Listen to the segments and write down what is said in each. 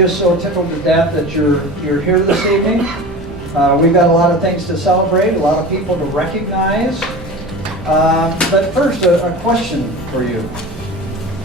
just so tickled to death that you're here this evening. We've got a lot of things to celebrate, a lot of people to recognize. But first, a question for you.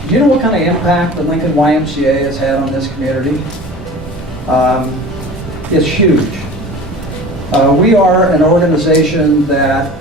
Do you know what kind of impact the Lincoln YMCA has had on this community? It's huge. We are an organization that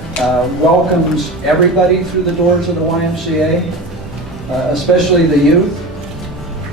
welcomes everybody through the doors of the YMCA, especially the youth.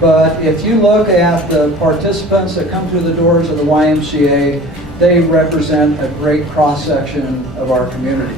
But if you look at the participants that come through the doors of the YMCA, they represent a great cross-section of our community.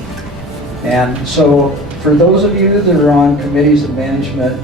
And so for those of you that are on committees of management,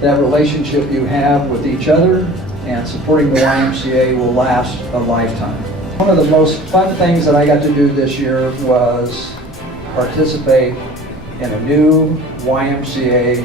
that relationship you have with each other and supporting the YMCA will last a lifetime. One of the most fun things that I got to do this year was participate in a new YMCA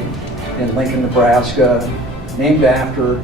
in Lincoln, Nebraska, named after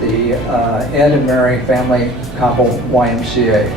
the Ed and Mary Family Couple YMCA.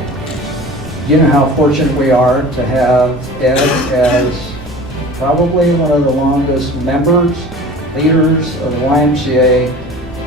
You know how fortunate we are to have Ed as probably one of the longest members, leaders of the YMCA,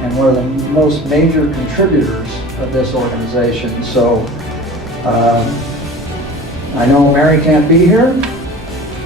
and one of the most major contributors of this organization. So I know Mary can't be here,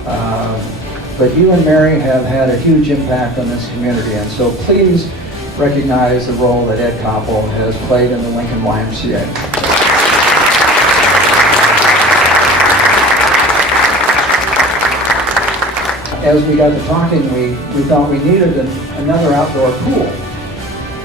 but you and Mary have had a huge impact on this community, and so please recognize the role that Ed Koppel has played in the Lincoln YMCA. As we got to talking, we thought we needed another outdoor pool.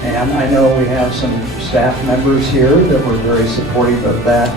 And I know we have some staff members here that were very supportive of that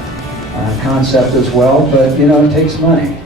concept as well, but you know, it takes money.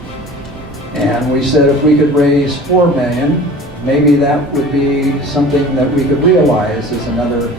And we said if we could raise $4 million, maybe that would be something that we could realize as another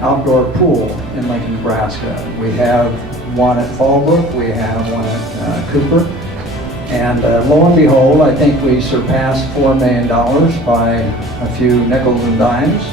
outdoor pool in Lincoln, Nebraska. We have one at Fallbrook, we have one at Cooper, and lo and behold, I think we surpassed $4 million by a few nickels and dimes.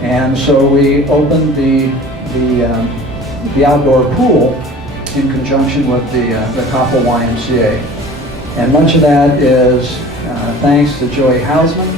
And so we opened the outdoor pool in conjunction with the Koppel YMCA. And much of that is thanks to Joey Hausman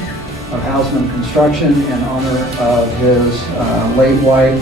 of Hausman Construction in honor of his late wife,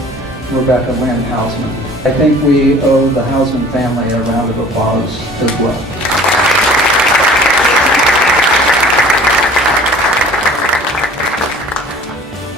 Rebecca Lynn Hausman. I think we owe the Hausman family a round of applause as well.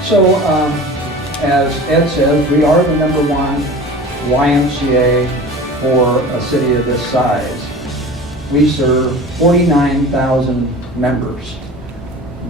So, as Ed said, we are the #1 YMCA for a city of this size. We serve 49,000 members,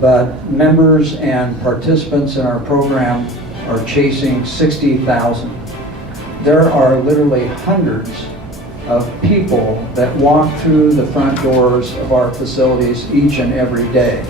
but members and participants in our program are chasing 60,000. There are literally hundreds of people that walk through the front doors of our facilities each and every day.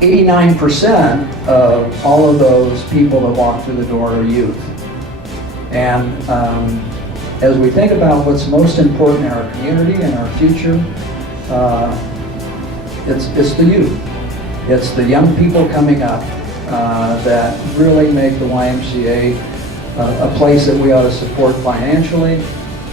89% of all of those people that walk through the door are youth. And as we think about what's most important in our community and our future, it's the youth. It's the young people coming up that really make the YMCA a place that we ought to support financially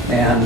and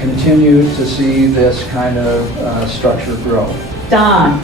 continue to see this kind of structure grow. Don,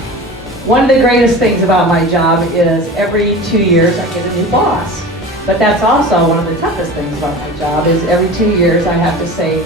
one of the greatest things about my job is every 2 years I get a new boss. But that's also one of the toughest things about my job is every 2 years I have to say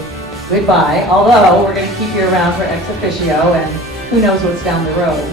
goodbye, although we're going to keep you around for ex officio and who knows what's down the road.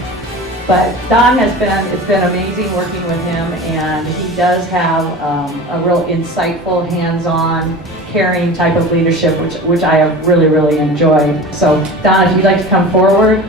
But Don it's been amazing working with him, and he does have a real insightful, hands-on, caring type of leadership, which I have really, really enjoyed. So Don, if you'd like to come forward,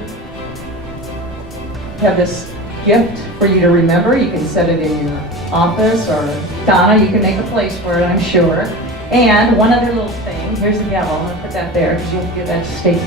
have this gift for you to remember. You can set it in your office, or Donna, you can make a place for it, I'm sure. And one other little thing, here's the gavel, I'm gonna put that there because you'll give that to State.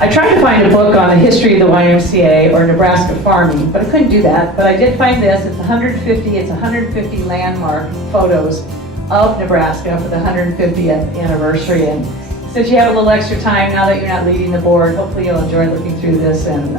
I tried to find a book on the history of the YMCA or Nebraska farming, but I couldn't do that. But I did find this, it's 150 landmark photos of Nebraska for the 150th anniversary. And since you have a little extra time now that you're not leading the board, hopefully you'll enjoy looking through this. And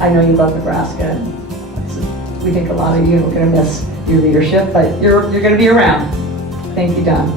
I know you love Nebraska, and we think a lot of you are going to miss your leadership, but you're going to be around. Thank you, Don.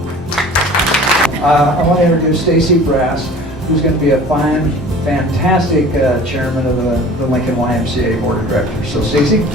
I want to introduce Stacy Brass, who's going to be a fantastic chairman of the Lincoln YMCA Board of Directors. So, Stacy.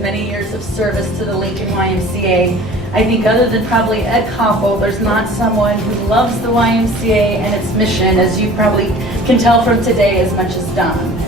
many years of service to the Lincoln YMCA. I think other than probably Ed Koppel, there's not someone who loves the YMCA and its mission, as you probably can tell from today, as much as Don.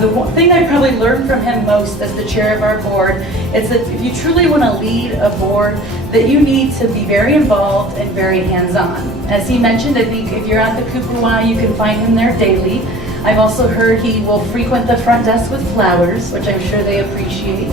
The one thing I probably learned from him most as the chair of our board is that if you truly want to lead a board, that you need to be very involved and very hands-on. As he mentioned, I think if you're at the Cooper Y, you can find him there daily. I've also heard he will frequent the front desk with flowers, which I'm sure they appreciate.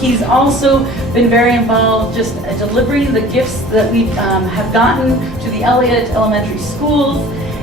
He's also been very involved just delivering the gifts that we have gotten to the Elliott Elementary Schools.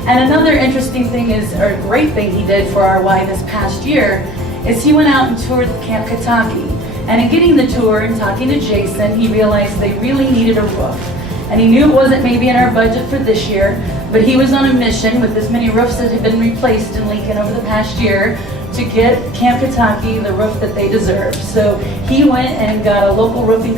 And another interesting thing is, or a great thing he did for our Y this past year, is he went out and toured Camp Kataki. And in getting the tour and talking to Jason, he realized they really needed a roof. And he knew it wasn't maybe in our budget for this year, but he was on a mission with as many roofs that had been replaced in Lincoln over the past year to get Camp Kataki the roof that they deserve. So he went and got a local roofing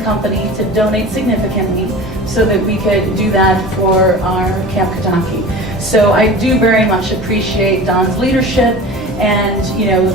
company to donate significantly so that we could do that for our Camp Kataki. So I do very much appreciate Don's leadership, and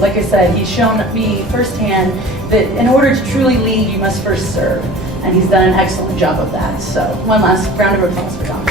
like I said, he's shown me firsthand that in order to truly lead, you must first serve. And he's done an excellent job of that. So one last round of applause for Don.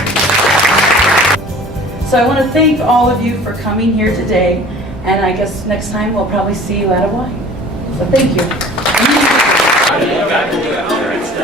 So I want to thank all of you for coming here today, and I guess next time we'll probably see you at a Y. So thank you.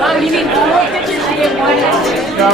Oh, you mean pictures? I didn't want to. No,